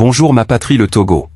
Bonjour ma patrie le Togo.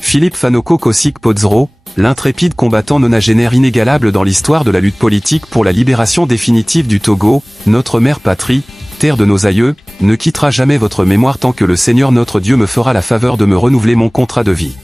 Philippe Fanoko Kosik Podzro, l'intrépide combattant nonagénaire inégalable dans l'histoire de la lutte politique pour la libération définitive du Togo, notre mère patrie, terre de nos aïeux, ne quittera jamais votre mémoire tant que le Seigneur notre Dieu me fera la faveur de me renouveler mon contrat de vie.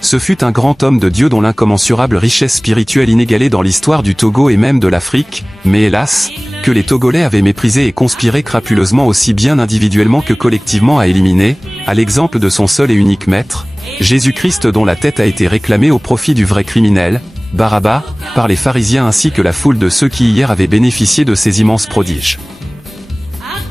Ce fut un grand homme de Dieu dont l'incommensurable richesse spirituelle inégalée dans l'histoire du Togo et même de l'Afrique, mais hélas, que les Togolais avaient méprisé et conspiré crapuleusement aussi bien individuellement que collectivement à éliminer, à l'exemple de son seul et unique maître, Jésus-Christ dont la tête a été réclamée au profit du vrai criminel, Barabbas, par les pharisiens ainsi que la foule de ceux qui hier avaient bénéficié de ces immenses prodiges.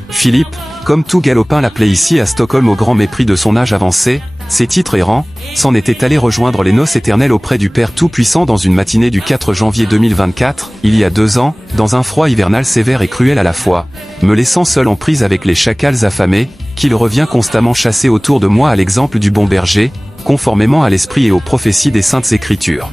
Philippe, comme tout galopin l'appelait ici à Stockholm au grand mépris de son âge avancé, ses titres errants, s'en était allé rejoindre les noces éternelles auprès du Père Tout-Puissant dans une matinée du 4 janvier 2024, il y a 2 ans, dans un froid hivernal sévère et cruel à la fois, me laissant seul en prise avec les chacals affamés, qu'il revient constamment chasser autour de moi à l'exemple du bon berger, conformément à l'esprit et aux prophéties des Saintes Écritures.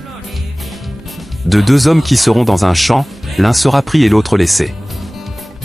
De 2 hommes qui seront dans un champ, l'un sera pris et l'autre laissé.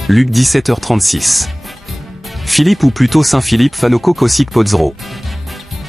Luc 17h36. Philippe ou plutôt Saint Philippe Fanoko Kosik Podzro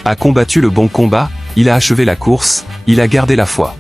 a combattu le bon combat, il a achevé la course, il a gardé la foi.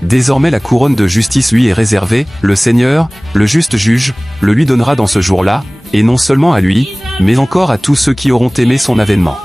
Désormais la couronne de justice lui est réservée, le Seigneur, le juste juge, le lui donnera dans ce jour-là, et non seulement à lui, mais encore à tous ceux qui auront aimé son avènement.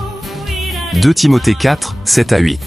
2 Timothée 4, 7-8.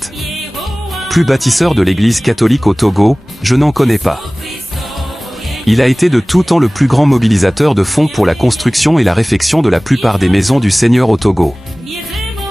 Plus bâtisseur de l'Église catholique au Togo, je n'en connais pas. Il a été de tout temps le plus grand mobilisateur de fonds pour la construction et la réfection de la plupart des maisons du Seigneur au Togo.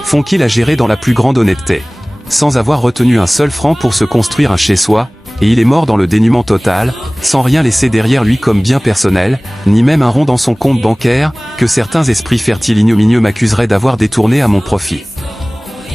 Fonds qu'il a géré dans la plus grande honnêteté, sans avoir retenu un seul franc pour se construire un chez-soi, et il est mort dans le dénuement total, sans rien laisser derrière lui comme bien personnel, ni même un rond dans son compte bancaire, que certains esprits fertiles ignominieux m'accuseraient d'avoir détourné à mon profit.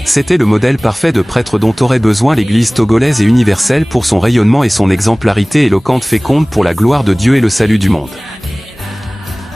C'était le modèle parfait de prêtre dont aurait besoin l'Église togolaise et universelle pour son rayonnement et son exemplarité éloquente féconde pour la gloire de Dieu et le salut du monde.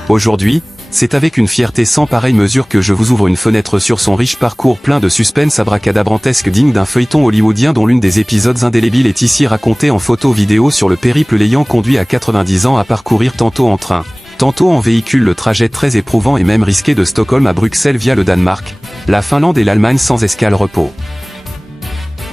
Aujourd'hui, c'est avec une fierté sans pareille mesure que je vous ouvre une fenêtre sur son riche parcours plein de suspense abracadabrantesque digne d'un feuilleton hollywoodien dont l'une des épisodes indélébiles est ici racontée en photo-vidéo sur le périple l'ayant conduit à 90 ans à parcourir tantôt en train, tantôt en véhicule le trajet très éprouvant et même risqué de Stockholm à Bruxelles via le Danemark, la Finlande et l'Allemagne sans escale repos.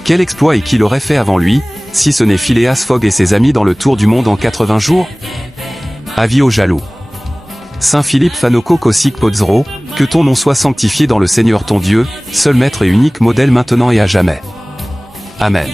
Quel exploit et qui l'aurait fait avant lui, si ce n'est Phileas Fogg et ses amis dans le tour du monde en 80 jours? Avis aux jaloux. Saint Philippe Fanoko Kosik Podzro, que ton nom soit sanctifié dans le Seigneur ton Dieu, seul maître et unique modèle maintenant et à jamais. Amen.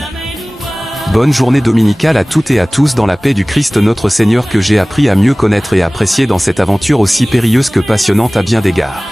Bonne journée dominicale à toutes et à tous dans la paix du Christ notre Seigneur que j'ai appris à mieux connaître et apprécier dans cette aventure aussi périlleuse que passionnante à bien d'égards.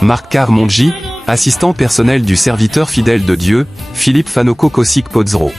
Marc Carmonji, assistant personnel du serviteur fidèle de Dieu, Philippe Fanoko Kosik Podzro.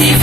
He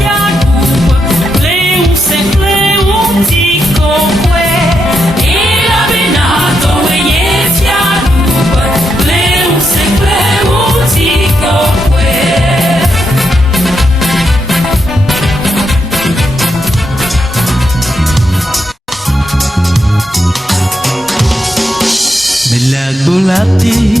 golati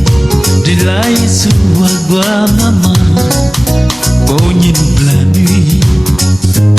Delai sua guanama Bonyin la nuit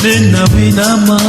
Nena winama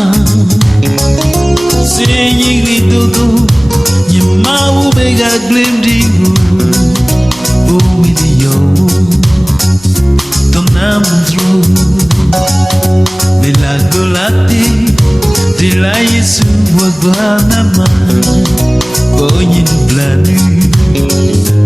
Senyi ridodo Nyima ubega glemdigo Oh idio Tonamudro Bela golati Delai sua guanama Bonyin la nuit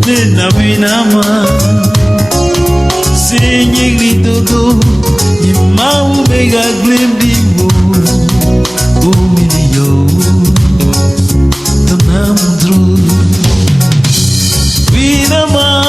Nena winama Senyi ridodo Nyima ubega glemdigo Oh idio Tonamudro Winama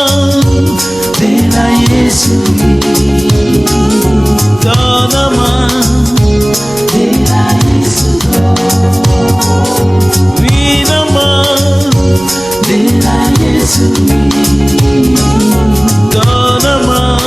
Dela Yesu Tonama Dela Yesu Winama Dela Yesu Tonama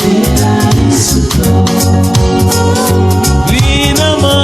Dela Yesu Winama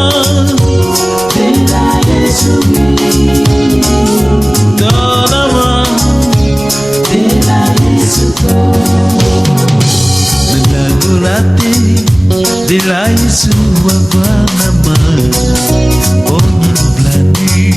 Dela Yesu Tonama Dela Yesu Menagulati Dela Yesu Wabanama Onyin blani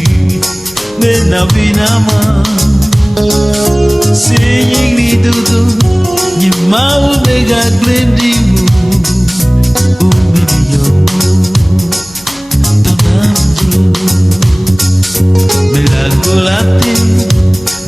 Menabinama Senying lidudu Nyimau mega glendimu Umidiyo Tonamdru Menagulati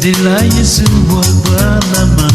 Dela Yesu Wabanama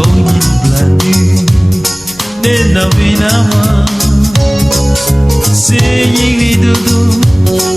Onyin blani Menabinama Senying lidudu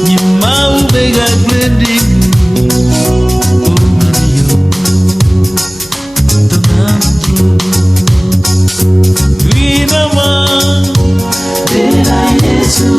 Nyimau mega glendimu Umidiyo Tonamdru Winama Dela Yesu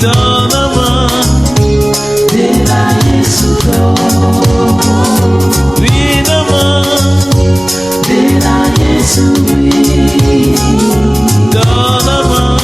Tonama Dela Yesu Winama Dela Yesu Tonama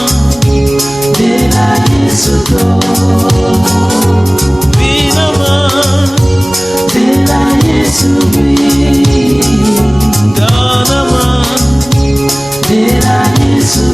Dela Yesu Winama Dela Yesu Tonama Dela Yesu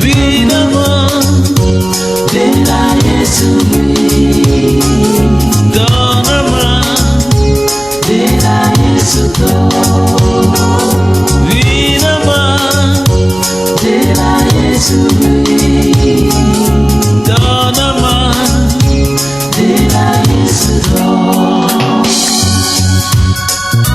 Winama Dela Yesu Tonama Dela Yesu Winama Dela Yesu Tonama Dela Yesu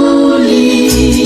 Mauli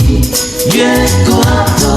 Yeko ato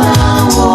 nawo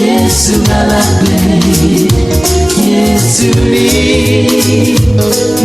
Yesu galakle Yesu li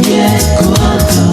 Yeko ato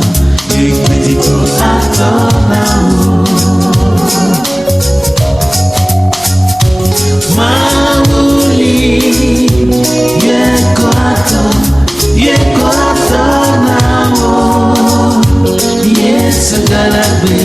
nawo Mauli Yeko ato nawo Yesu galakle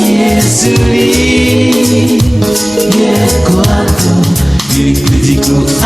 Yesu li Yeko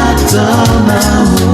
ato nawo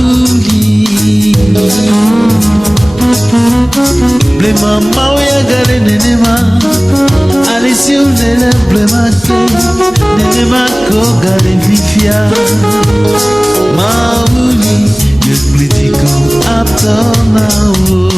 Mauli Blema mauya gale nenema Alisi unele blema ke Nenema ko gale vifia Mauli Yekritiko ato nawo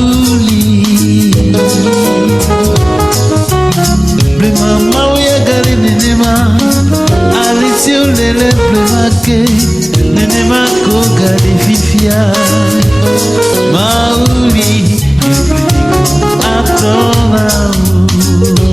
Mauli Blema mauya gale nenema Alisi unele blema ke Nenema ko gale vifia Mauli Yekritiko ato nawo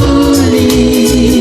Mauli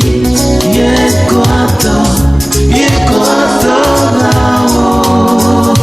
Yeko ato nawo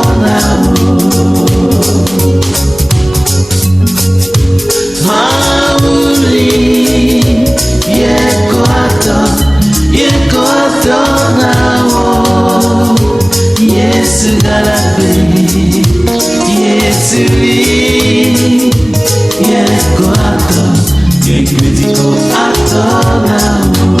Médico à ton amour.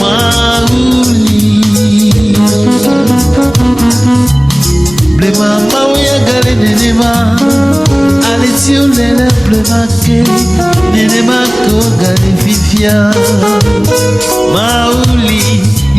Mauli Ble mama uya gale nenema Aleti ulele ble make Nenema ko gale fifia Mauli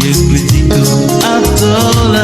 Ye Médico à ton amour.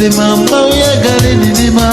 Le mama uya gale nenema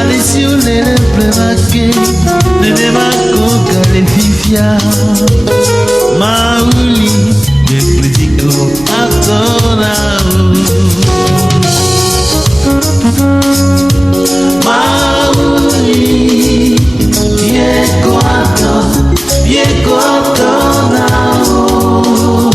Alisi ulele plevake Nenema ko gale fifia Mauli Ye Médico à ton amour. Mauli Ye ko à ton amour.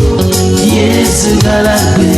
Yes galakwe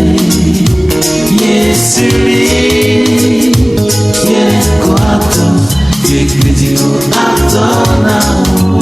Yes, lui, Ye Médico à ton amour.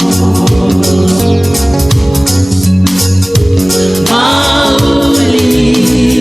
Mauli,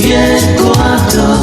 Ye ko à ton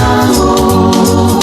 amour.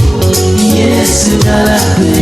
Yes, galakwe,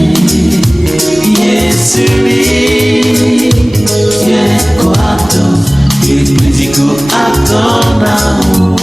yes, lui, Ye Médico à ton amour.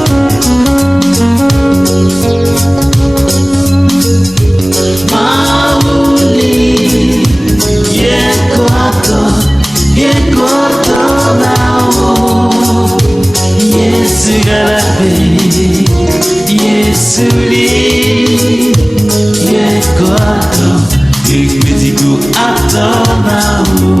Ye Médico à ton amour.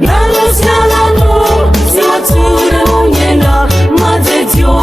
La luz de l'amour, c'est autour de nous, Madre Dieu.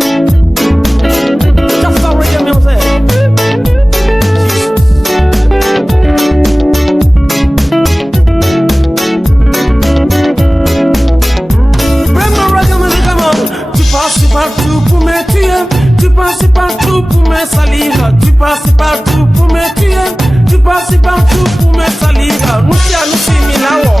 passes partout pour me tuer. Tu passes partout pour me salir. Nous sommes là-haut.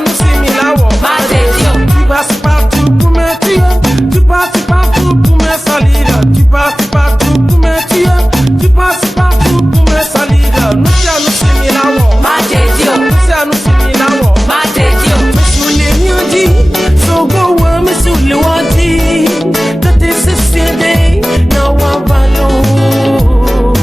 Nous sommes là-haut. Tu passes partout pour me tuer. Tu passes partout pour me salir. Tu passes partout pour me tuer. Tu passes partout pour me salir. Nous sommes là-haut. Nous sommes là-haut. Monsieur les miens so go on, monsieur le wadi. That is a day, now I'm alone.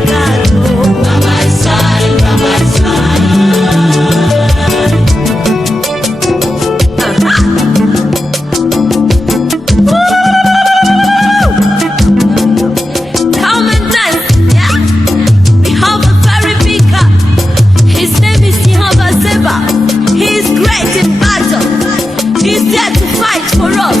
there to fight for us.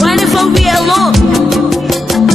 Whenever we are alone,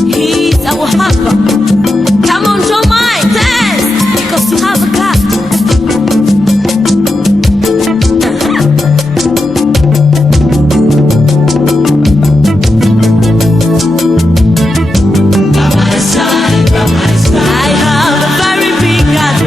He's our helper. Come on, don't mind, dance, because you have a God. I have a very big God,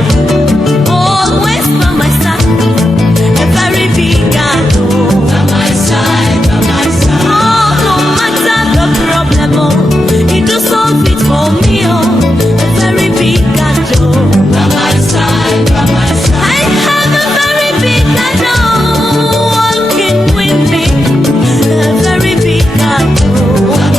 always by my side. A very big God, by my side, by my side.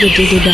de Dédéba.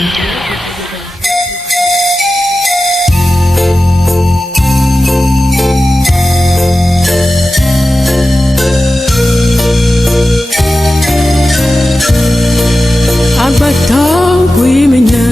Agbatau kui menya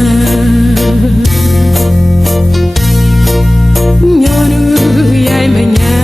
Nyonu yai menya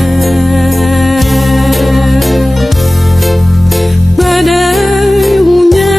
Badai unya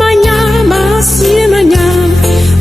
manya masih menya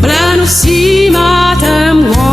Belanu si matam wo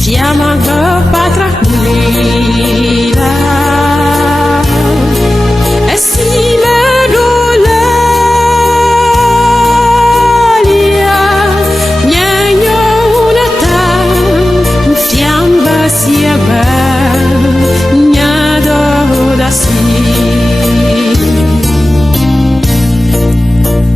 Fiamma gepatrak mulila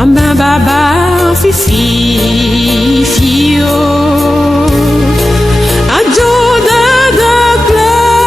Amba baba fifi fio Ajoda da club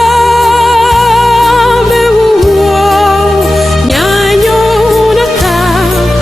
Nyanyo nata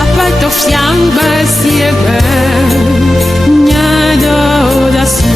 Apato fiang basieba Nyado dasi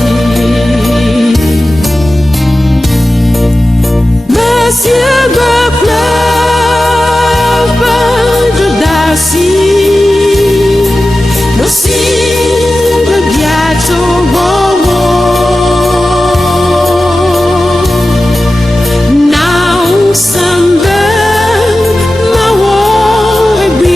Basieba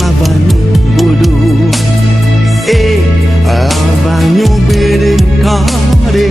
lavanyo bodo lavanyo bere kare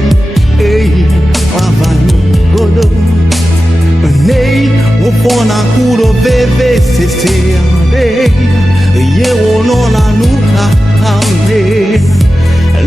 lavanyo bodo nei wofona kuro veve sese ye wonona nuka ame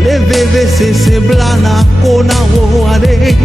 le veve sese blana kona woare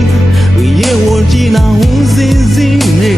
ye wojina unzinzine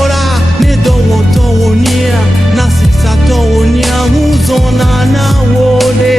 ora ne dowo nia na sisa towo nia uzona na wode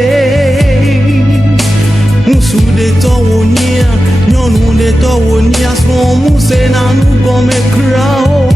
musude towo nia nyonu de towo nia son muse na nu gome krao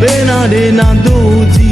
bena de na doti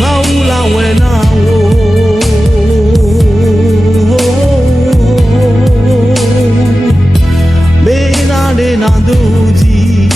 maula wena wo bena de na doti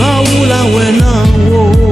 maula wena wo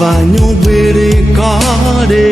lavanyo bere kare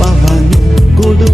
lavanyo godo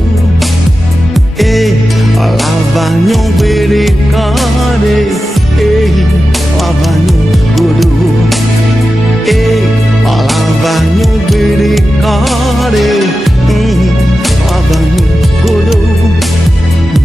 lavanyo bere kare lavanyo godo lavanyo bere kare lavanyo godo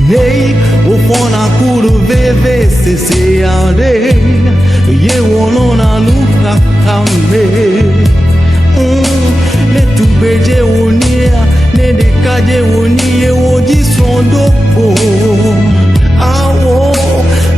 nei ufona kuru veve sese ade ye wonona luka kambe le tubeje wonia ne de kaje wonie woji sondoko awo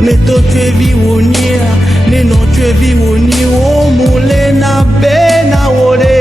ne to twevi wonia ne no twevi woni wo mule na bena wore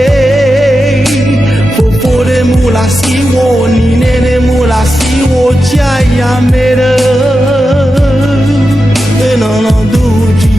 fofore mula si woni nene mula si wo jaya mere no duji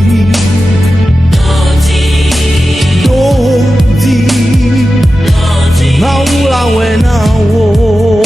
maula wena wo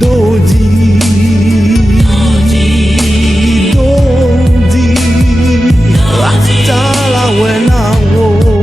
doji tala wena wo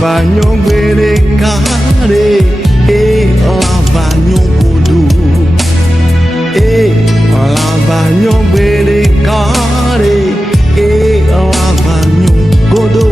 lavanyo bere kare lavanyo godo lavanyo bere kare lavanyo godo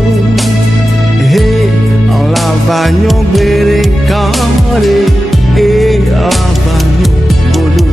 lavanyo bere kare lavanyo godo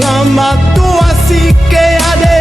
lama tua sike ade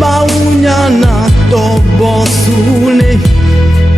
maunyana tobosune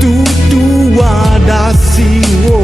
tutu wadasiwo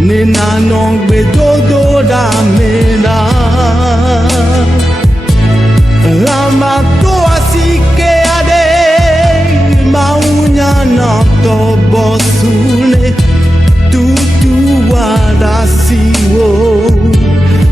nena nongbe dodo da mena lama toa sike ade maunyana tobosune tutu wadasiwo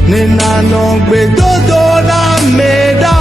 nena nongbe dodo da mena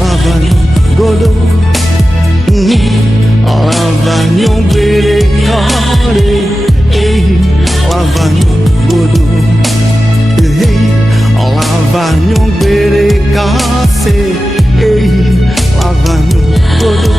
lavanyo godo lavanyo bere kare lavanyo godo lavanyo bere kase lavanyo godo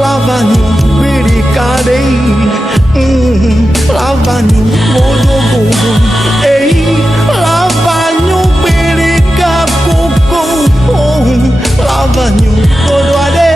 lavanyo bere kare lavanyo godo godo lavanyo bere kakoko lavanyo godo ade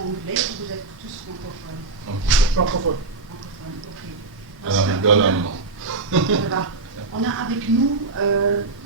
anglais ou vous êtes tous francophones? Francophone. Francophones, ok. Alors, Voilà. On a avec nous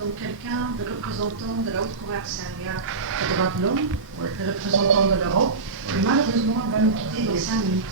donc quelqu'un, de représentant de la Haute Commissariat des droits de l'homme, le représentant de l'Europe, qui malheureusement va nous quitter dans 5 minutes.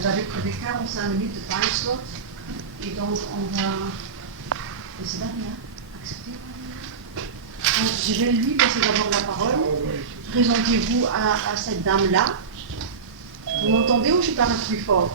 Elle avait prévu 45 minutes de time slot, et donc on va... Et c'est Damien, acceptez. Donc je vais lui passer d'abord la parole. Présentez-vous à cette dame-là. Vous m'entendez ou je parle plus fort?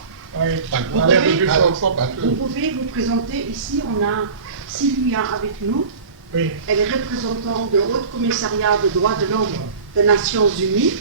Vous pouvez vous présenter ici, on a Sylvia avec nous. Oui. Elle est représentante de Haut Commissariat des droits de l'homme des Nations Unies.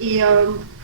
Et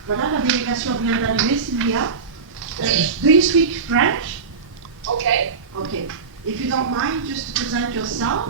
voilà, la délégation vient d'arriver, Sylvia. Do you speak French? Okay. Okay. If you don't mind, just to present yourself.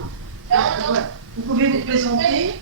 Non. Vous pouvez vous présenter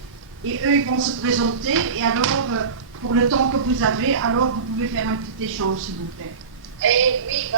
et eux ils vont se présenter et alors pour le temps que vous avez, alors vous pouvez faire un petit échange s'il vous plaît. Eh oui,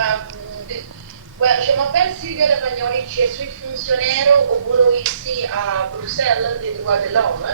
je m'appelle Silvia Levagnoli, je suis fonctionnaire au bureau ici à Bruxelles des droits de l'homme.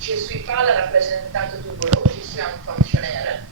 Je ne suis pas la représentante du bureau, je suis un fonctionnaire.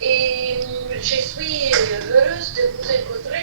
Et je suis heureuse de vous écouter,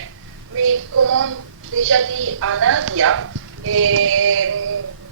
mais comme déjà dit à Nadia,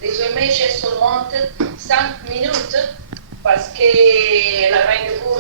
désormais j'ai seulement 5 minutes parce que le rendez-vous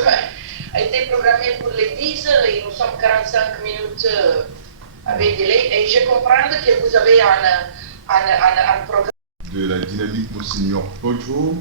a été programmé pour les 10 et nous sommes 45 minutes avec délai. Et je comprends que vous avez un programme. De la dynamique Monseigneur Podro,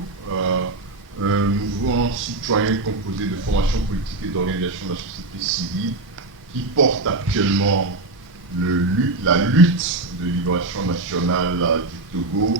un mouvement citoyen composé de formations politiques et d'organisations de la société civile qui porte actuellement la lutte de libération nationale du Togo.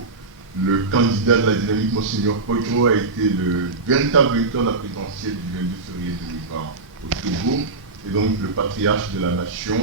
Le candidat de la dynamique Monseigneur Podro a été le véritable vainqueur de la présidentielle du 22 février 2020 au Togo. Et donc le patriarche de la nation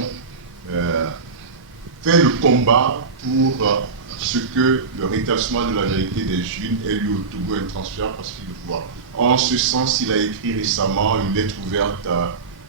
fait le combat pour ce que le rétablissement de la vérité des urnes ait lieu au Togo un transfert pacifique de pouvoir. En ce sens, il a écrit récemment une lettre ouverte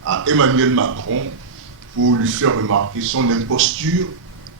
à Emmanuel Macron pour lui faire remarquer son imposture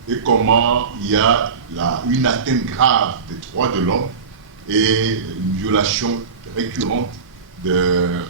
et comment il y a une atteinte grave des droits de l'homme et une violation récurrente de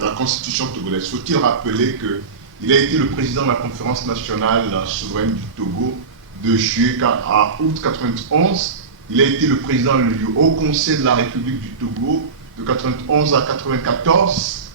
la Constitution togolaise. Faut-il rappeler qu'il a été le président de la conférence nationale souveraine du Togo de juillet à août 91. Il a été le président du Haut Conseil de la République du Togo de 91 à 94.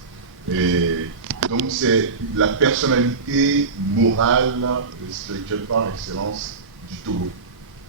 Et donc c'est la personnalité morale et spirituelle par excellence du Togo.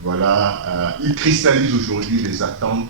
Voilà, il cristallise aujourd'hui les attentes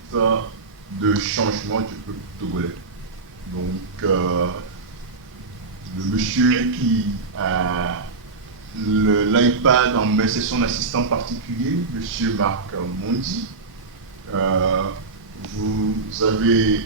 de changement du peuple togolais. Donc le monsieur qui a l'iPad en main, c'est son assistant particulier, monsieur Marc Mondi. Vous avez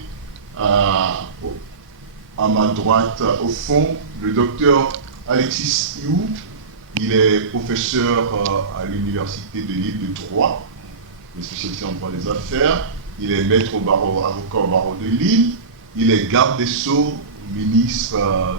à ma droite, au fond, le docteur Alexis Iou. Il est professeur à l'université de l'île de Troyes, spécialisé en droit des affaires. Il est maître au barreau, avocat au barreau de Lille. Il est garde des Sceaux, ministre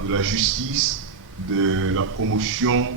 de la Justice, de la promotion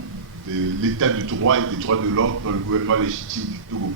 de l'état de droit et des droits de l'homme dans le gouvernement légitime du Togo.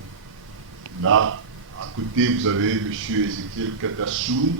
Là, à côté, vous avez M. Ezekiel Katassou.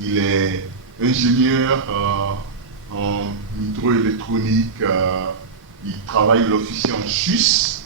Il est ingénieur en hydroélectronique. Il travaille l'officier en Suisse.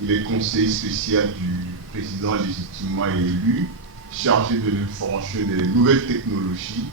Il est conseiller spécial du président légitimement élu, chargé de l'information et des nouvelles technologies.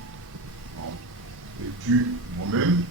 Et puis, moi-même,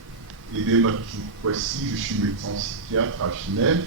Edé Matou Kwasi, je suis médecin psychiatre à Genève.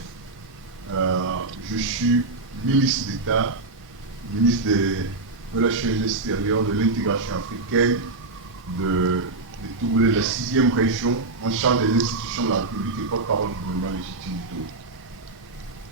Je suis ministre d'État, ministre des Relations extérieures, de l'intégration africaine, des Togolais de la 6e région, en charge des institutions de la République et porte-parole du gouvernement légitime du Togo.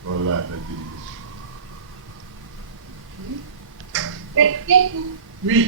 Voilà la délégation. Oui.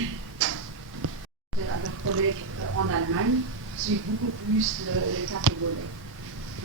Avec collègues en Allemagne, suivent beaucoup plus l'État togolais.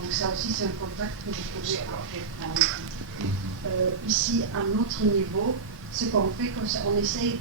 Donc ça aussi c'est un contact que vous pouvez après prendre. Ici, à notre niveau, ce qu'on fait, on essaye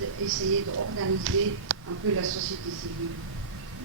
d'organiser un peu la société civile,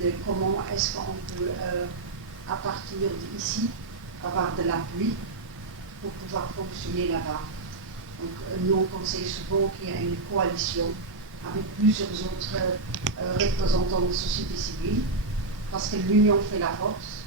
de comment est-ce qu'on peut, à partir d'ici, avoir de l'appui pour pouvoir fonctionner là-bas. Donc nous on conseille souvent qu'il y a une coalition avec plusieurs autres représentants de la société civile, parce que l'union fait la force,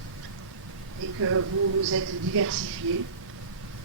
et que vous êtes diversifiés,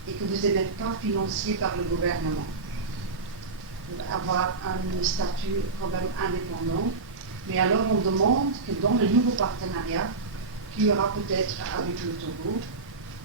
et que vous n'êtes pas financé par le gouvernement. Avoir un statut quand même indépendant, mais alors on demande que dans le nouveau partenariat qu'il y aura peut-être avec le Togo,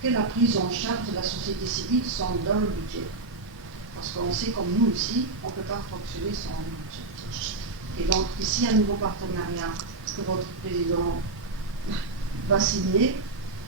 que la prise en charge de la société civile soit dans le budget. Parce qu'on sait, comme nous aussi, on ne peut pas fonctionner sans budget. Et donc, ici, un nouveau partenariat que votre président va signer,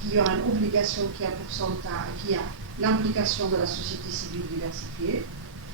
qu'il y aura une obligation qui a l'implication de la société civile diversifiée,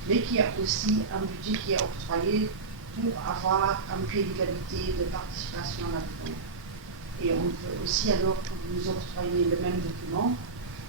mais qui a aussi un budget qui est octroyé pour avoir un pied d'égalité de participation là-dedans. Et on peut aussi alors que vous octroyez le même document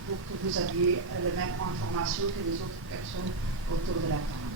pour que vous ayez la même information que les autres personnes autour de la table.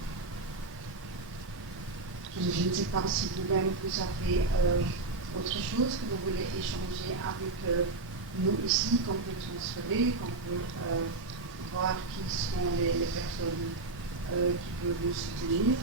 Je ne sais pas si vous-même vous avez autre chose que vous voulez échanger avec nous ici, qu'on peut transférer, qu'on peut voir qui sont les personnes qui peuvent vous soutenir.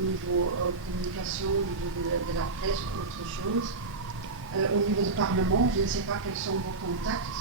Au niveau communication, au niveau de la presse, autre chose. Au niveau du Parlement, je ne sais pas quels sont vos contacts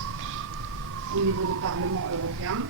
au niveau du Parlement européen.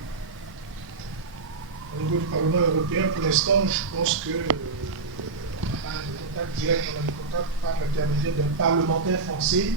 Au niveau du Parlement européen, pour l'instant, je pense que on n'a pas de contact direct, on a des contacts par l'intermédiaire d'un parlementaire français,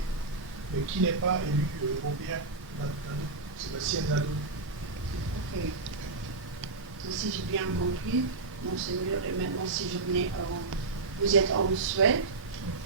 mais qui n'est pas élu européen, Sébastien Nadeau. Ok. Si j'ai bien compris, Monseigneur, et maintenant si je venais, vous êtes en Suède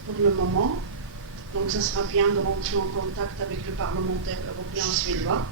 pour le moment, donc ce sera bien de rentrer en contact avec le parlementaire européen suédois.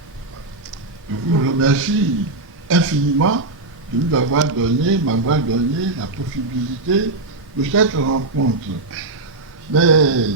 Je vous remercie infiniment de m'avoir donné la possibilité de cette rencontre. Mais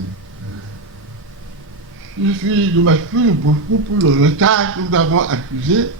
je m'excuse beaucoup pour le retard que nous avons accusé,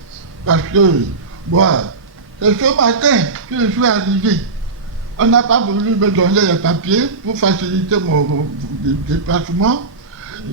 parce que moi, c'est ce matin que je suis arrivé. On n'a pas voulu me donner les papiers pour faciliter mon déplacement.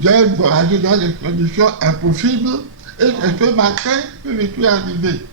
J'ai voyagé dans des conditions impossibles et c'est ce matin que je suis arrivé.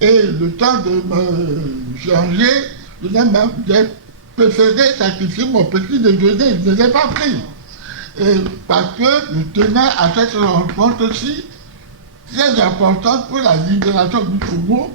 Et le temps de me changer, j'ai préféré sacrifier mon petit déjeuner. Je ne l'ai pas pris. Et parce que je tenais à cette rencontre-ci, très importante pour la libération du Togo,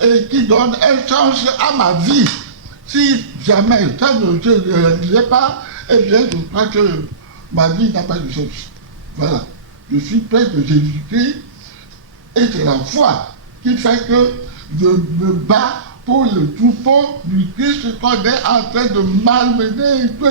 et qui donne un sens à ma vie. Si jamais ça ne se réalisait pas, eh bien je crois que ma vie n'a pas de sens. Voilà. Je suis près de Jésus-Christ et c'est la foi qui fait que je me bats pour le troupeau du Christ qu'on est en train de malmener tout.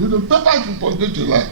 Je ne peux pas supporter cela.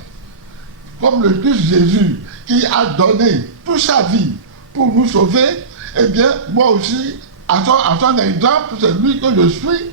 Comme le Christ Jésus qui a donné toute sa vie pour nous sauver, eh bien moi aussi, à son exemple, c'est lui que je suis.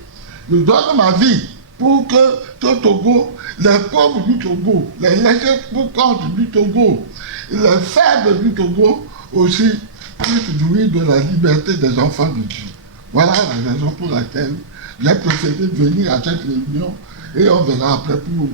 Je donne ma vie pour que ce Togo, les pauvres du Togo, les laissés pour compte du Togo, les faibles du Togo aussi puissent jouir de la liberté des enfants de Dieu. Voilà la raison pour laquelle j'ai préféré venir à cette réunion et on verra après pour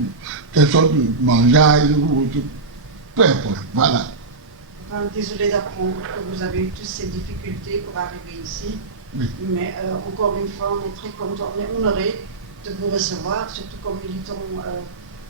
quelque chose de manger ou autre. Peu importe, voilà. Enfin, désolé d'apprendre que vous avez eu toutes ces difficultés pour arriver ici. Oui. Mais encore une fois, on est très contents, on est honorés de vous recevoir, surtout comme militants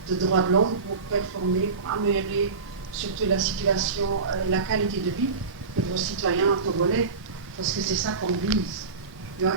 de droits de l'homme, pour performer, pour améliorer surtout la situation et la qualité de vie de vos citoyens togolais, parce que c'est ça qu'on vise.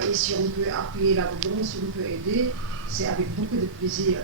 Et si on peut appuyer là-dedans, si on peut aider, c'est avec beaucoup de plaisir.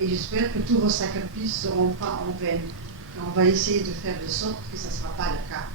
Et j'espère que tous vos sacrifices ne seront pas en vain. Et on va essayer de faire de sorte que ça ne sera pas le cas.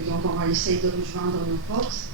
Et donc on va essayer de rejoindre nos forces.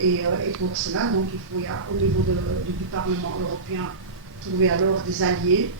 Et pour cela, donc, il faut, au niveau du Parlement européen, trouver alors des alliés.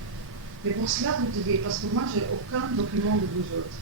Mais pour cela, vous devez, parce que moi, je n'ai aucun document de vous autres.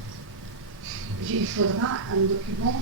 Il faudra un document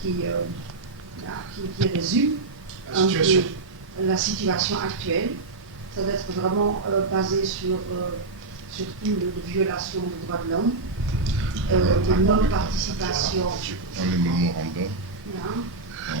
qui résume la situation actuelle. Ça doit être vraiment basé sur surtout les violations des droits de l'homme, de non-participation.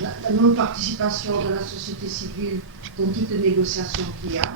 La non-participation de la société civile dans toutes les négociations qu'il y a,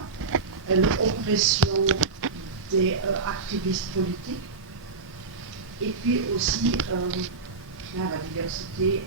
l'oppression des activistes politiques, et puis aussi la diversité,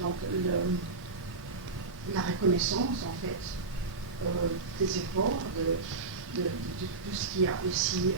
donc la reconnaissance en fait des efforts, de tout ce qu'il y a aussi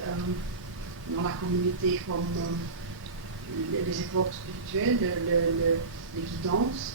dans la communauté comme les efforts spirituels, les guidances.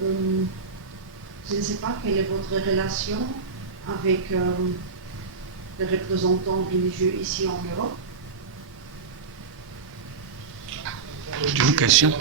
Je ne sais pas quelle est votre relation avec les représentants religieux ici en Europe. C'est une question.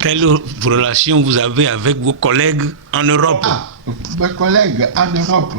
Quelle relation vous avez avec vos collègues en Europe? Ah, mes collègues en Europe.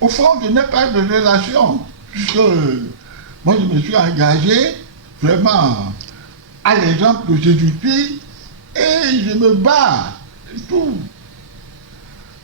Au fond, je n'ai pas de relation, puisque moi je me suis engagé vraiment à l'exemple de Jésus-Christ et je me bats et tout.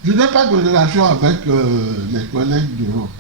Je n'ai pas de relation avec les collègues d'Europe.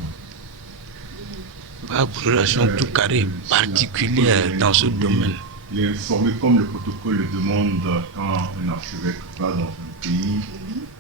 Pas de relation tout carré particulière dans ce domaine. Il est informé comme le protocole le demande quand un archevêque va dans un pays,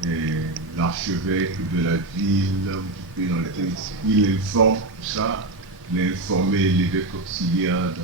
et l'archevêque de la ville ou du pays dans lequel il informe tout ça. Il a informé l'évêque auxiliaire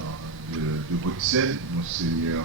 de Bruxelles, Monseigneur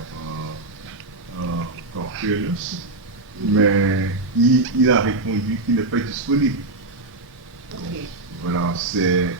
Corpelius, mais il a répondu qu'il n'est pas disponible. Voilà, c'est...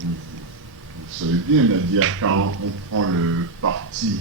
Vous savez bien, Nadia, quand on prend le parti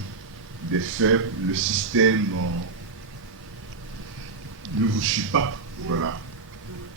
des faibles, le système ne vous suit pas. Voilà.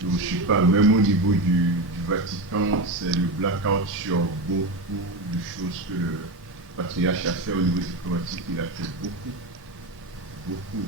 Ne vous suit pas. Même au niveau du Vatican, c'est le blackout sur beaucoup de choses que le patriarche a fait au niveau diplomatique. Il a fait beaucoup. Beaucoup.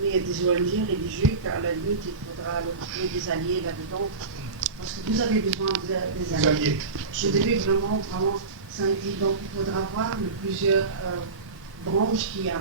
Mais il y a des ONG religieux qu'à la limite, il faudra trouver des alliés là-dedans. Parce que vous avez besoin des alliés. Je devais vraiment s'inviter. Donc il faudra voir les plusieurs branches qu'il y a.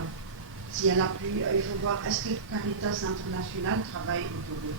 S'il y en a plus, il faut voir, est-ce que Caritas International travaille au Togo?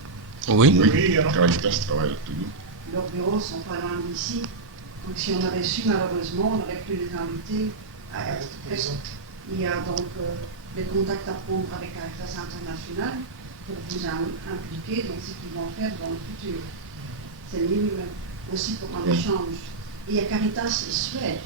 Oui. Caritas travaille au Togo. Leurs bureaux ne sont pas loin d'ici. Donc si on avait su, malheureusement, on aurait pu les inviter à être présents. Il y a donc des contacts à prendre avec Caritas International pour vous impliquer dans ce qu'ils vont faire dans le futur. C'est le minimum. Aussi pour un échange. Et il y a Caritas et Suède.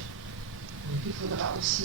Il faudra aussi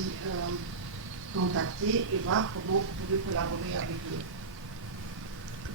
contacter et voir comment vous pouvez collaborer avec eux.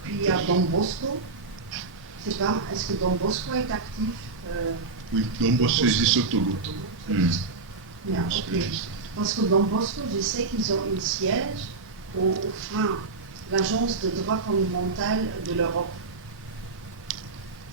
Puis il y a Don Bosco. Je ne sais pas, est-ce que Don Bosco est actif? Oui, Don Bosco existe au Togo. Bien, ok. Parce que Don Bosco, je sais qu'ils ont un siège au FRAN, l'Agence de droit fondamental de l'Europe.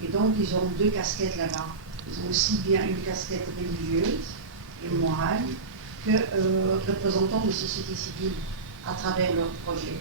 Et donc, ils ont deux casquettes là-bas. Ils ont aussi bien une casquette religieuse et morale que représentants de société civile à travers leur projet.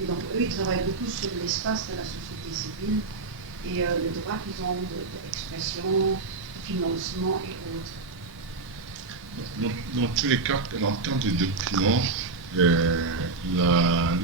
Et donc, eux, ils travaillent beaucoup sur l'espace de la société civile et le droit qu'ils ont d'expression, de financement et autres. Dans tous les cas, en termes de documents, le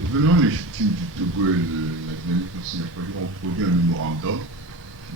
gouvernement légitime du Togo et la dynamique nationale ont produit un mémorandum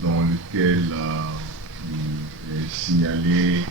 dans lequel il est signalé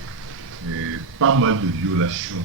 pas mal de violations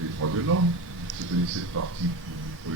des droits de l'homme. C'est-à-dire cette partie pour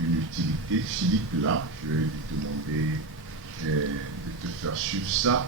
une utilité. Philippe, là, je vais lui demander de te faire suivre ça.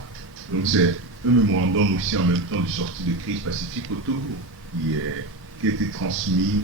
Donc c'est un mémorandum aussi en même temps de sortie de crise pacifique au Togo, qui a été transmis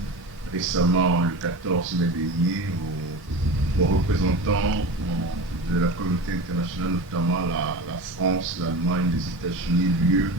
récemment, le 14 mai dernier, aux représentants de la communauté internationale, notamment la France, l'Allemagne, les États-Unis, l'UE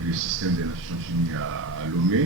et le système des Nations Unies à Lomé.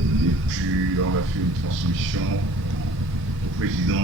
Et puis on a fait une transmission au président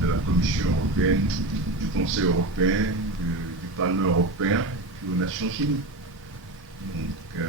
de la Commission européenne, du Conseil européen, du Parlement européen, puis aux Nations Unies. Donc,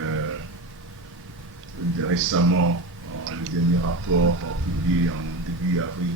récemment, le dernier rapport publié en début avril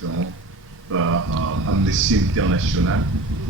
2021 par Amnesty International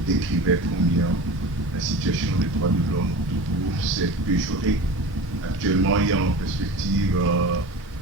décrivait combien la situation des droits de l'homme au Togo s'est péjorée. Actuellement, il y a en perspective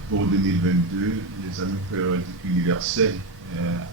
pour 2022 les amis périodiques universels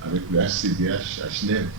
avec le HCDH à Genève.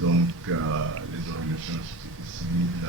Donc, les organisations de la société civile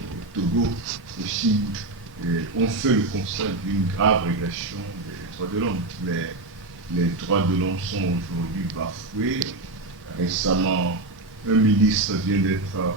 au Togo aussi ont fait le constat d'une grave régression des droits de l'homme. Les droits de l'homme sont aujourd'hui bafoués. Récemment, un ministre vient d'être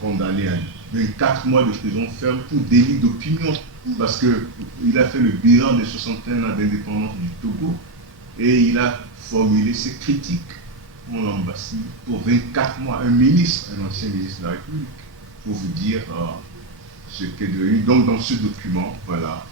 condamné à 24 mois de prison ferme pour délit d'opinion. parce qu'il a fait le bilan des 61 ans d'indépendance du Togo et il a formulé ses critiques en l'ambassade pour 24 mois, un ancien ministre de la République, pour vous dire ce qu'est devenu. Donc dans ce document, voilà,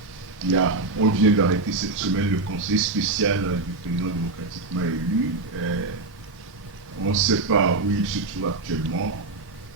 on vient d'arrêter cette semaine le conseil spécial du président démocratiquement élu. On ne sait pas où il se trouve actuellement,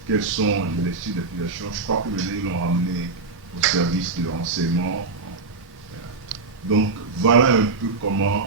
quels sont les sites d'accusation. Je crois que maintenant ils l'ont ramené au service de renseignement. Donc voilà un peu comment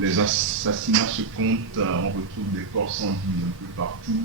les assassinats se comptent, on retrouve des corps sans vie un peu partout.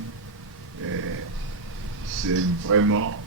C'est vraiment...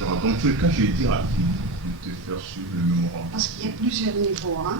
Dans tous les cas, je vais dire à Philippe de te faire suivre le mémorandum. Parce qu'il y a plusieurs niveaux. Hein.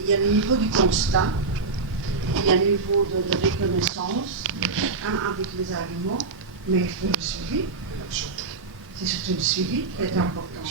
Il y a le niveau du constat, il y a le niveau de reconnaissance, avec les arguments, mais il faut le suivi. C'est surtout le suivi qui est important.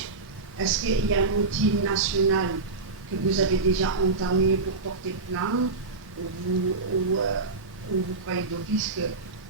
Est-ce qu'il y a un outil national que vous avez déjà entamé pour porter plainte, ou vous croyez d'office que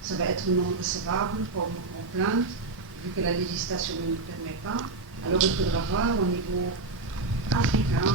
ça va être non recevable comme en plainte, vu que la législation ne le permet pas? Alors il faudra voir au niveau africain,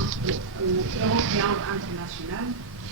ou européen, ou international,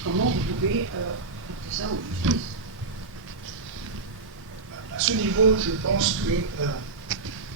comment vous pouvez porter ça en justice. À ce niveau, je pense que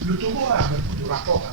le Togo a beaucoup de rapports,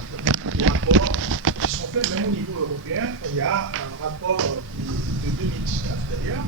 qui sont faits même au niveau européen. Il y a un rapport de 2019 d'ailleurs,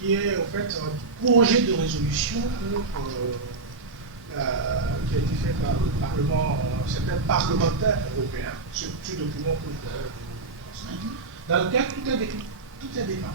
qui est en fait un projet de résolution qui a été fait par le Parlement, certains parlementaires européens, ce document que vous avez transmis, dans lequel tout est débat.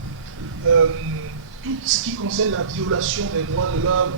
Tout ce qui concerne la violation des droits de l'homme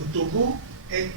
au Togo est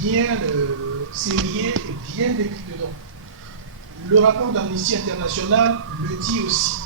bien lié et bien décrit dedans. Le rapport d'Amnesty International le dit aussi.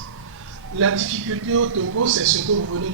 La difficulté au Togo, c'est ce que vous venez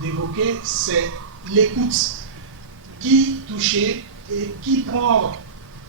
d'évoquer, c'est l'écoute. Qui toucher et qui prendre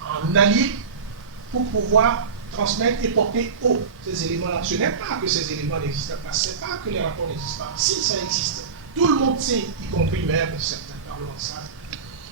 en allié pour pouvoir transmettre et porter haut ces éléments-là. Ce n'est pas que ces éléments n'existent pas, ce n'est pas que les rapports n'existent pas. Si ça existe, tout le monde sait, y compris même certains parlements savent,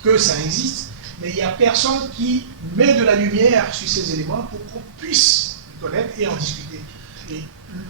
que ça existe, mais il n'y a personne qui met de la lumière sur ces éléments pour qu'on puisse les connaître et en discuter. Et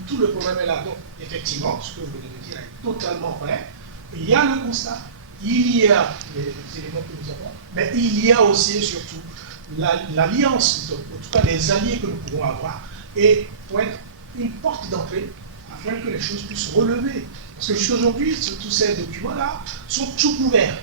tout le problème est là. Donc, effectivement, ce que vous venez de dire est totalement vrai. Il y a le constat. Il y a les éléments que nous avons, mais il y a aussi et surtout l'alliance, en tout cas les alliés que nous pouvons avoir, et pour être une porte d'entrée afin que les choses puissent relever. Parce que jusqu'à aujourd'hui, tous ces documents-là sont tout couverts.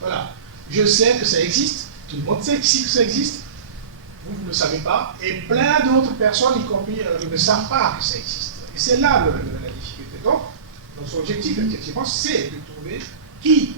Voilà. Je sais que ça existe, tout le monde sait que ça existe, vous ne le savez pas, et plein d'autres personnes, y compris, ne savent pas que ça existe. Et c'est là la difficulté. Donc, notre objectif, effectivement, c'est de trouver qui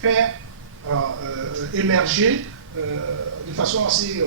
fait émerger de façon assez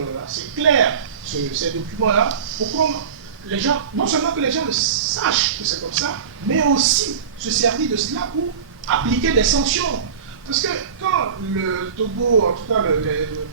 claire ces documents-là, pour que les gens, non seulement que les gens sachent que c'est comme ça, mais aussi se servir de cela pour appliquer des sanctions. Parce que quand le Togo, en tout cas le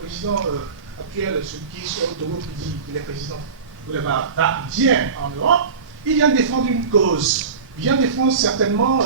président actuel, celui qui est au Togo qui dit qu'il est président, vient en Europe, il vient défendre une cause. Il vient défendre certainement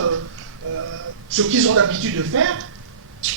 ce qu'ils ont l'habitude de faire,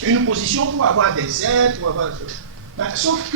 une position pour avoir des aides, pour avoir... sauf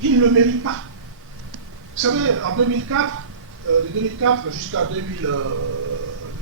qu'ils ne le méritent pas. Vous savez, en 2004, de 2004 jusqu'à 2009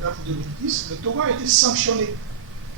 ou 2010, le Togo a été sanctionné.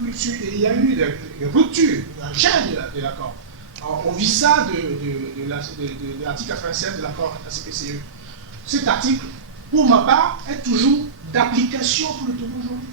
Il y a eu une rupture, un gel de l'accord. On vit ça de l'article 87 de l'accord ACPCE. Cet article, pour ma part, est toujours d'application pour le Togo aujourd'hui.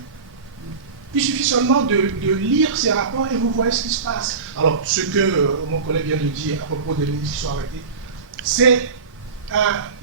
Il suffit seulement de lire ces rapports et vous voyez ce qui se passe. Alors, ce que mon collègue vient de dire à propos des ministres qui sont arrêtés, c'est,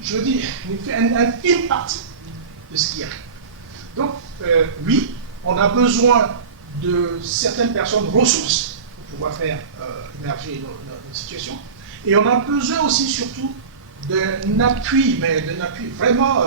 je veux dire, une infime partie de ce qu'il y a. Donc, oui, on a besoin de certaines personnes ressources pour pouvoir faire émerger notre situation. Et on a besoin aussi, surtout, d'un appui, mais d'un appui vraiment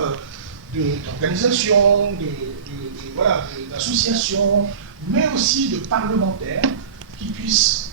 d'organisations, d'associations, mais aussi de parlementaires qui puissent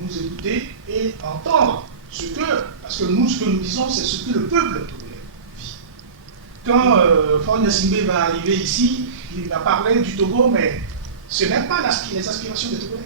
nous écouter et entendre parce que nous, ce que nous disons, c'est ce que le peuple vit. Quand Faure Gnassingbé va arriver ici, il va parler du Togo, mais ce n'est pas les aspirations des Togolais.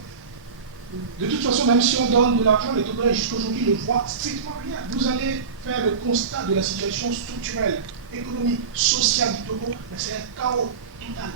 De toute façon, même si on donne de l'argent, les Togolais jusqu'à aujourd'hui ne voient strictement rien. Vous allez faire le constat de la situation structurelle, économique, sociale du Togo, mais c'est un chaos total.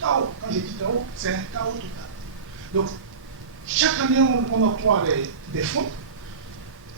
Chaos, quand je dis chaos, c'est un chaos total. Donc, chaque année, on octroie des fonds,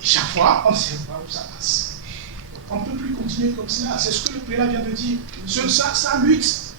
et chaque fois, on ne sait pas où ça passe. Donc, on ne peut plus continuer comme cela. C'est ce que le président vient de dire. Sa lutte,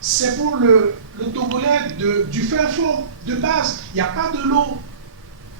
c'est pour le Togolais du fin fond, de base. Il n'y a pas de l'eau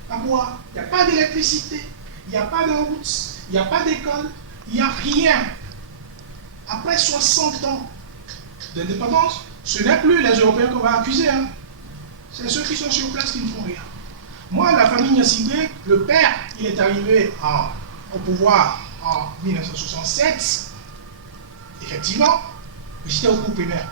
à boire, il n'y a pas d'électricité, il n'y a pas de route, il n'y a pas d'école, il n'y a rien. Après 60 ans d'indépendance, ce n'est plus les Européens qu'on va accuser. Hein. C'est ceux qui sont sur place qui ne font rien. Moi, la famille Gnassingbé, le père, il est arrivé au pouvoir en 1967. Effectivement, j'étais au cours primaire.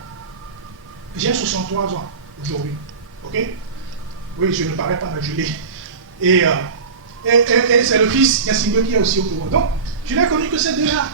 J'ai 63 ans aujourd'hui. Ok? Oui, je ne parais pas gelé. Et c'est le fils Gnassingbé qui est aussi au pouvoir. Donc, je n'ai connu que ces deux-là.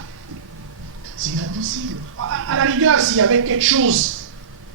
C'est inadmissible. À la rigueur, s'il y avait quelque chose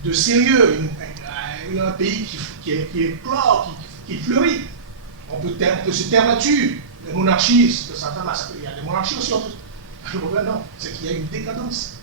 de sérieux, un pays qui éclore, qui fleurit, on peut se taire là-dessus. Les monarchies, il y a des monarchies aussi. Le problème, non, c'est qu'il y a une décadence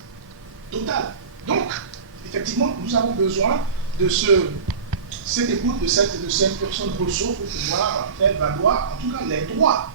totale. Donc, effectivement, nous avons besoin de cette écoute de cette personne ressource pour pouvoir faire valoir, en tout cas, les droits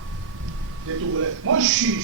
des Togolais. Moi, je suis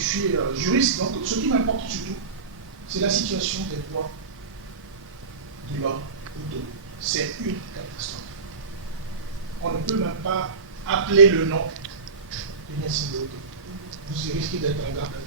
juriste, donc ce qui m'importe surtout, c'est la situation des droits de l'homme au Togo. C'est une catastrophe. On ne peut même pas appeler le nom de Gnassingbé au Togo. Vous risquez d'être un garde à vue.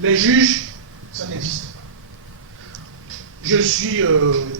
Les juges, ça n'existe pas. Je suis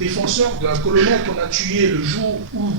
défenseur d'un colonel qu'on a tué le jour où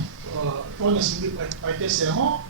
Paul Gnassingbé prêtait serment.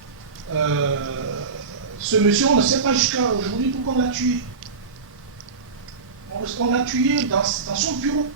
Ce monsieur, on ne sait pas jusqu'à aujourd'hui pourquoi on l'a tué. On l'a tué dans son bureau.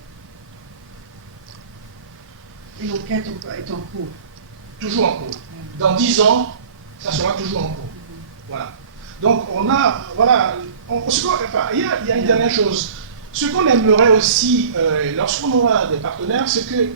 Et l'enquête est en cours. Toujours en cours. Dans 10 ans, ça sera toujours en cours. Voilà. Donc on a, voilà, il y a une dernière chose. Ce qu'on aimerait aussi, lorsqu'on aura des partenaires, c'est que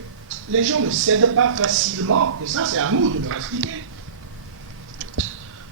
les gens ne cèdent pas facilement, et ça c'est à nous de leur expliquer,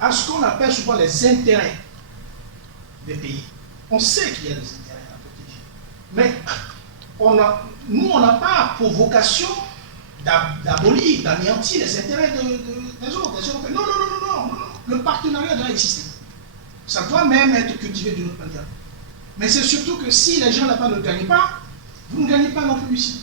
à ce qu'on appelle souvent les intérêts des pays. On sait qu'il y a des intérêts à protéger, mais nous on n'a pas pour vocation d'abolir, d'anéantir les intérêts des autres, des Européens. Non, le partenariat doit exister. Ça doit même être cultivé d'une autre manière. Mais c'est surtout que si les gens là-bas ne gagnent pas, vous ne gagnez pas non plus ici.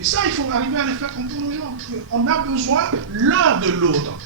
Et ça, il faut arriver à le faire comprendre aux gens. On a besoin l'un de l'autre,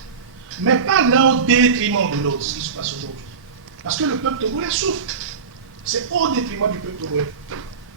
mais pas l'un au détriment de l'autre, ce qui se passe aujourd'hui. Parce que le peuple togolais souffre. C'est au détriment du peuple togolais.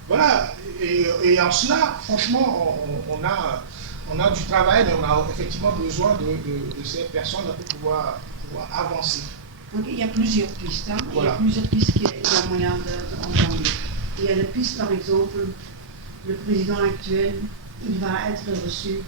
Voilà. Et en cela, franchement, on a du travail, mais on a effectivement besoin de ces personnes-là pour pouvoir avancer. Donc il y a plusieurs pistes, hein. Voilà. Il y a plusieurs pistes qu'il y a moyen d'entendre. Il y a la piste, par exemple, le président actuel, il va être reçu,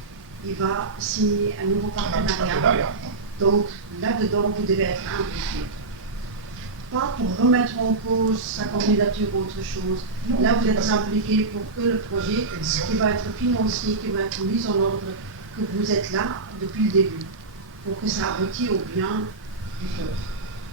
il va signer un nouveau partenariat. Donc là-dedans, vous devez être impliqué. Pas pour remettre en cause sa candidature ou autre chose. Là, vous êtes impliqué pour que le projet qui va être financé, qui va être mis en ordre, que vous êtes là depuis le début, pour que ça aboutit au bien du peuple.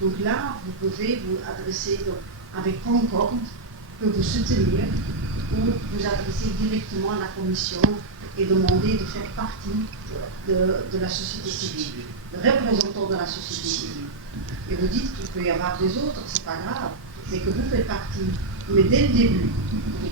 Donc là, vous pouvez vous adresser avec Concorde, que vous soutenir, ou vous adresser directement à la commission et demander de faire partie de la société civile, de représentants de la société civile. Et vous dites qu'il peut y avoir des autres, c'est pas grave, mais que vous faites partie. Mais dès le début,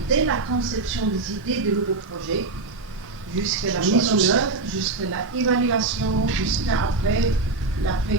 dès la conception des idées de nouveaux projets, jusqu'à la mise en œuvre, jusqu'à l'évaluation, jusqu'à après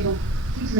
donc toute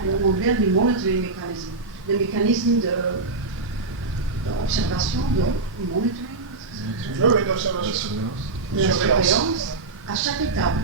en anglais, le monitoring mécanisme, le mécanisme d'observation, de monitoring, de la surveillance, à chaque étape.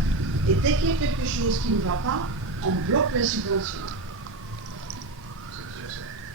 Et dès qu'il y a quelque chose qui ne va pas, on bloque les subventions.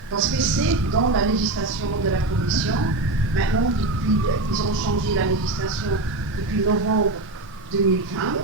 Parce que c'est dans la législation de la Commission, maintenant, ils ont changé la législation depuis novembre 2020,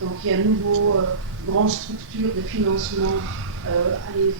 donc il y a une nouvelle grande structure de financement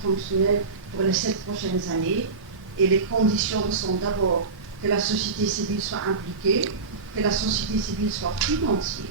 fonctionnel pour les 7 prochaines années, et les conditions sont d'abord que la société civile soit impliquée, que la société civile soit financière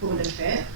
pour le faire,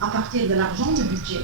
à partir de l'argent du budget,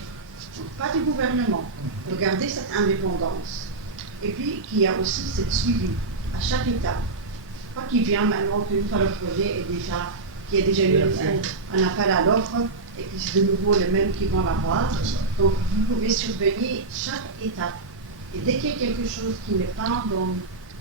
pas du gouvernement, de garder cette indépendance. Et puis qu'il y a aussi cette suivi à chaque étape. Pas qu'il vient maintenant qu'une fois le projet est déjà, qu'il y a déjà eu un appel à l'offre et que c'est de nouveau les mêmes qui vont l'avoir. Donc vous pouvez surveiller chaque étape. Et dès qu'il y a quelque chose qui n'est pas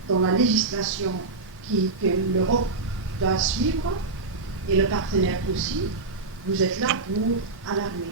dans la législation que l'Europe doit suivre, et le partenaire aussi, vous êtes là pour alarmer.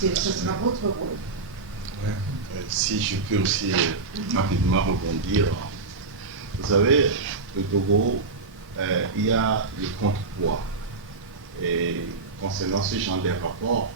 Ce sera votre rôle. Ouais. Si je peux aussi rapidement rebondir. Vous savez, le Togo, il y a le contrepoids. Et concernant ce genre de rapports,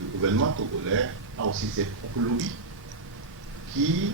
le gouvernement togolais a aussi ses propres lobbies qui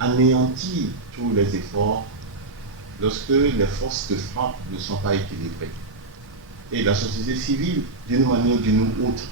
anéantit tous les efforts lorsque les forces de frappe ne sont pas équilibrées. Et la société civile, d'une manière ou d'une autre,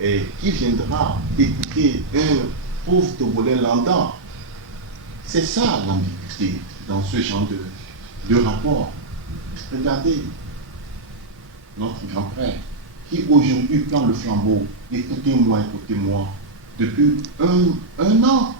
et qui viendra écouter un pauvre Togolais lambda. C'est ça l'ambiguïté dans ce genre de rapport. Regardez notre grand-père qui aujourd'hui prend le flambeau. Écoutez-moi, depuis un an,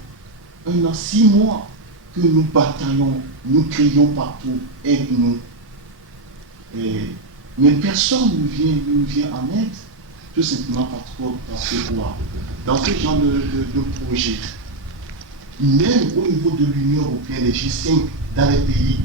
6 mois que nous bataillons, nous crions partout, aide-nous. Mais personne ne vient en aide. Tout simplement parce que quoi? Dans ce genre de projet, même au niveau de l'Union européenne, les G5, dans les pays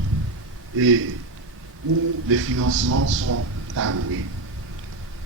où les financements sont alloués,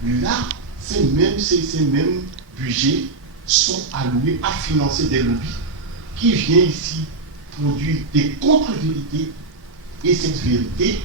là, ces mêmes budgets sont alloués à financer des lobbies qui viennent ici produire des contre-vérités. Et cette vérité,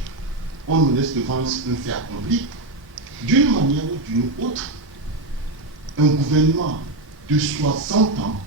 on nous laisse devant un fait accompli. D'une manière ou d'une autre, un gouvernement de 60 ans,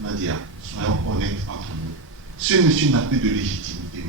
Nadia, soyons honnêtes entre nous, ce monsieur n'a plus de légitimité.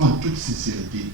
En toute sincérité,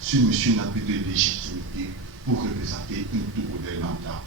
ce monsieur n'a plus de légitimité pour représenter une Togolais lambda.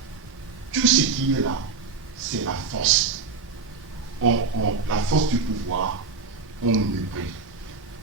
Tout ce qui est là, c'est la force. La force du pouvoir, on méprise,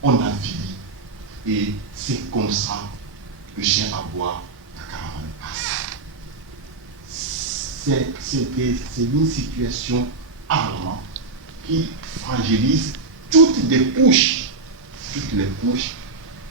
on avilit. Et c'est comme ça que le chien aboie, la caravane passe. C'est une situation alarmante qui fragilise toutes les couches.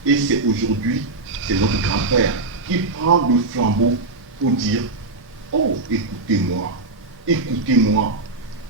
Et c'est aujourd'hui, c'est notre grand-père qui prend le flambeau pour dire « Oh, écoutez-moi,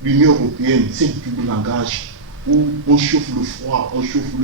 l'Union européenne, c'est le double langage où on chauffe le froid, on chauffe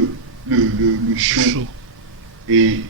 le chaud. Et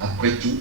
après tout,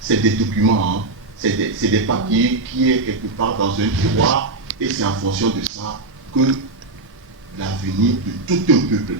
c'est des documents, hein. C'est des papiers qui est quelque part dans un tiroir, et c'est en fonction de ça que l'avenir de tout un peuple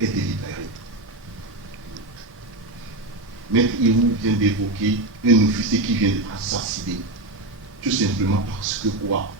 est délibéré. Maître Hirou vient d'évoquer un officier qui vient d'être assassiné, tout simplement parce que quoi?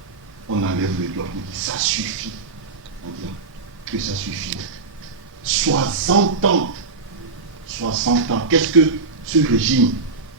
On enlève le doigt pour dire ça suffit. On dit que ça suffit. 60 ans. Qu'est-ce que ce régime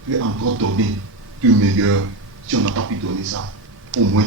peut encore donner de meilleur si on n'a pas pu donner ça? Au moins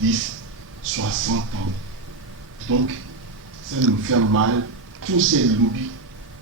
10, 60 ans. Donc, ça nous fait mal, tous ces lobbies.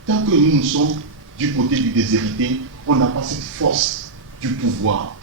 Tant que nous sommes du côté du déshérité, on n'a pas cette force du pouvoir.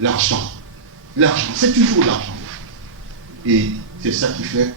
L'argent, c'est toujours l'argent. Et c'est ça qui fait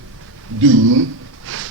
de nous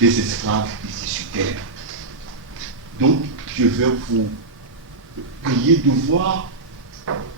des esclaves ici sur terre. Donc, je vais vous prier de voir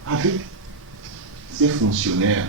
avec ces fonctionnaires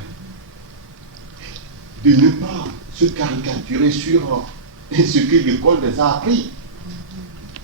de ne pas se caricaturer sur ce que l'école les a appris.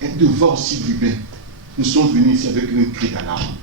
Et de voir aussi du bien. Nous sommes venus ici avec un cri d'alarme,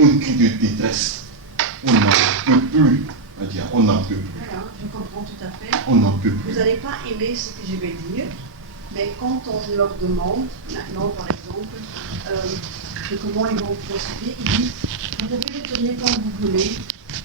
un cri de détresse. On n'en peut plus. On n'en peut plus. Voilà, je comprends tout à fait. On n'en peut plus. Vous n'allez pas aimer ce que je vais dire, mais quand on leur demande, maintenant par exemple, de comment ils vont procéder, ils disent vous pouvez le tourner quand vous voulez,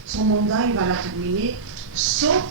son mandat il va la terminer, sauf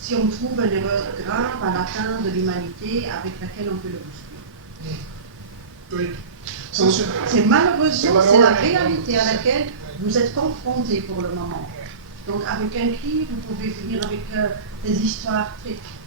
si on trouve une erreur grave à l'atteinte de l'humanité avec laquelle on peut le bousculer. Oui. C'est malheureusement, c'est la réalité à laquelle vous êtes confrontés pour le moment. Donc avec un cri, vous pouvez venir avec des histoires.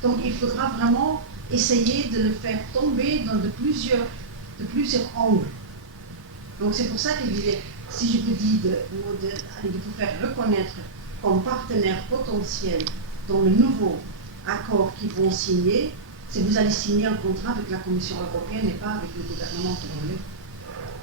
Donc il faudra vraiment essayer de le faire tomber de plusieurs angles. Donc c'est pour ça que je disais, si je vous dis de vous faire reconnaître comme partenaire potentiel dans le nouveau accord qu'ils vont signer, c'est que vous allez signer un contrat avec la Commission européenne et pas avec le gouvernement congolais.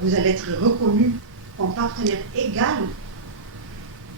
Vous allez être reconnu comme partenaire égal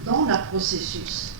dans le processus.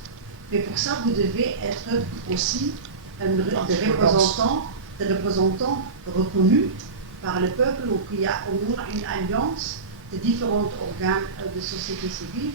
Mais pour ça, vous devez être aussi des représentants reconnus par le peuple, où il y a au moins une alliance de différents organes de société civile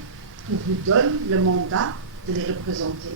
qui vous donnent le mandat de les représenter.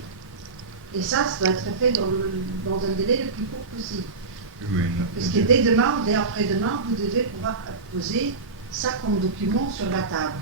Et ça doit être fait dans un délai le plus court possible. Oui, parce que dès demain, dès après-demain, vous devez pouvoir poser ça comme document sur la table.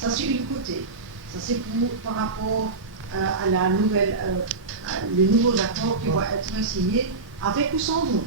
Ça, c'est une côté. Ça, c'est par rapport à la nouvelle, les nouveaux accords qui vont être signés avec ou sans vous.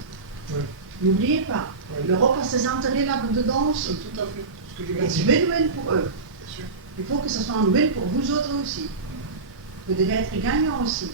Oui. N'oubliez pas, Oui. l'Europe a ses intérêts là-dedans aussi. Tout à fait. Ce que je Et viens de c'est dire. win-win pour eux. Bien sûr. Il faut que ce soit un win pour vous autres aussi. Vous devez être gagnant aussi.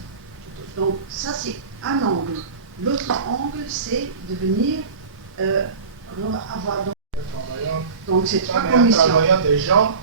Donc ça, c'est un angle. L'autre angle, c'est de venir avoir donc ces trois commissions. Travaillant des gens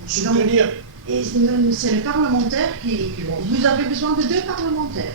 pour soutenir. Et c'est les parlementaires qui vous avez besoin de 2 parlementaires.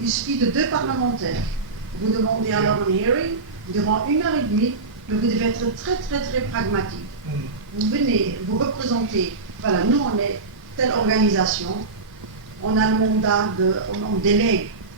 Il suffit de 2 parlementaires. Vous demandez alors un hearing durant 1h30, mais vous devez être très très très pragmatique. Vous venez, vous représentez, voilà, nous on est telle organisation, on a le mandat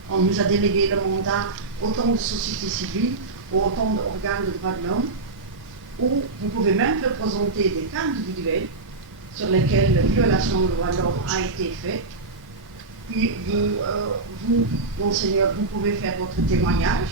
on nous a délégué le mandat autant de sociétés civiles, ou autant d'organes de droits de l'homme, où vous pouvez même représenter des cas individuels sur lesquels la violation des droits de l'homme a été faite. Puis vous, monseigneur, vous pouvez faire votre témoignage.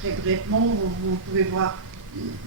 Très brièvement, vous pouvez voir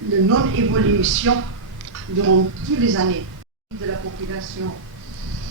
la non-évolution durant toutes les années de la population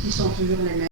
qui sont toujours les mêmes.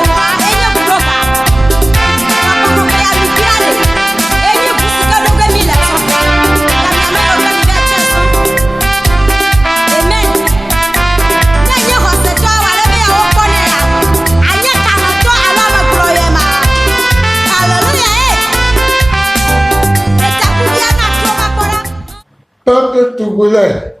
Peuple togolais,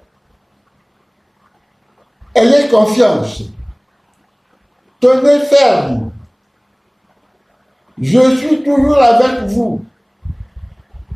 ayez confiance, tenez ferme, je suis toujours avec vous,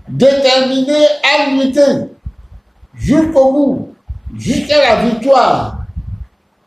déterminé à lutter jusqu'au bout, jusqu'à la victoire.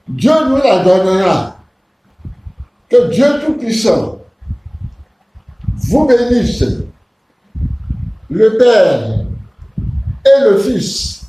Dieu nous la donnera. Que Dieu Tout-Puissant vous bénisse, le Père et le Fils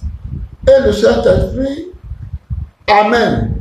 et le Saint-Esprit. Amen.